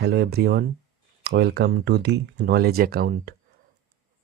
Hello everyone, welcome to the knowledge account.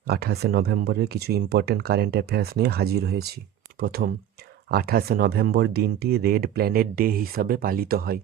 28শে নভেম্বরে কিছু ইম্পর্ট্যান্ট কারেন্ট অ্যাফেয়ার্স নিয়ে হাজির হয়েছি। প্রথম, 28শে নভেম্বর দিনটি রেড প্ল্যানেট ডে হিসাবে পালিত হয়।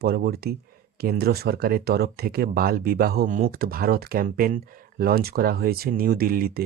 পরবর্তী, কেন্দ্র সরকারের তরফ থেকে বাল বিবাহ মুক্ত ভারত ক্যাম্পেইন লঞ্চ করা হয়েছে নিউ দিল্লিতে।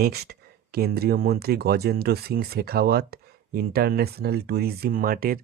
নেক্সট, কেন্দ্রীয় মন্ত্রী গজেন্দ্র সিং শেখাওয়াত ইন্টারন্যাশনাল ট্যুরিজম মার্টের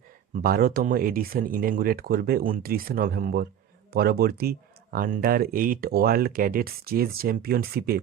12তম এডিশন ইনঅগুরেট করবে 29শে নভেম্বর। পরবর্তী, আন্ডার-8 ওয়ার্ল্ড ক্যাডেটস চেস চ্যাম্পিয়নশিপে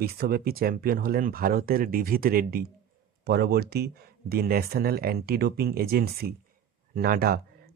বিশ্বব্যাপী চ্যাম্পিয়ন হলেন ভারতের ডিভিত রেড্ডি। পরবর্তী, the national anti doping agency নাডা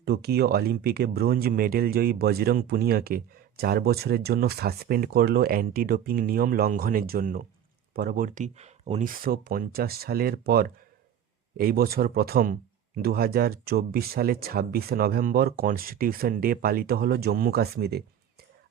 Tokyo অলিম্পিকে ব্রোঞ্জ মেডেলজয়ী বজরং পুনিয়াকে 4 বছরের জন্য সাসপেন্ড করল অ্যান্টি ডোপিং নিয়ম লঙ্ঘনের জন্য। পরবর্তী, 1950 সালের পর এই বছর প্রথম 2024 সালের 26শে নভেম্বর কনস্টিটিউশন ডে পালিত হলো জম্মু কাশ্মীরে।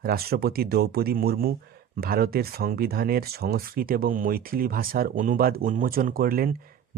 রাষ্ট্রপতি দ্রৌপদী মুর্মু ভারতের সংবিধানের সংস্কৃত এবং মৈথিলি ভাষার অনুবাদ উন্মোচন করলেন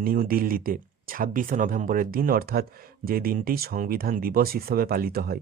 নিউ দিল্লিতে 26শে নভেম্বরের দিন, অর্থাৎ যে দিনটি সংবিধান দিবস হিসেবে পালিত হয়।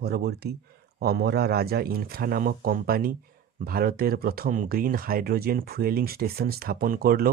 পরবর্তী, অমরা রাজা ইনফ্রা নামক কোম্পানি ভারতের প্রথম গ্রিন হাইড্রোজেন ফুয়েলিং স্টেশন স্থাপন করল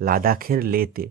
লাদাখের লেতে।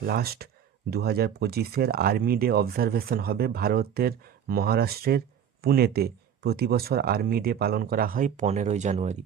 লাস্ট, 2025-এর আর্মি ডে অবজারভেশন হবে ভারতের মহারাষ্ট্রের পুনেতে। প্রতি বছর আর্মি ডে পালন করা হয় 15ই জানুয়ারি।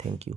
Thank you.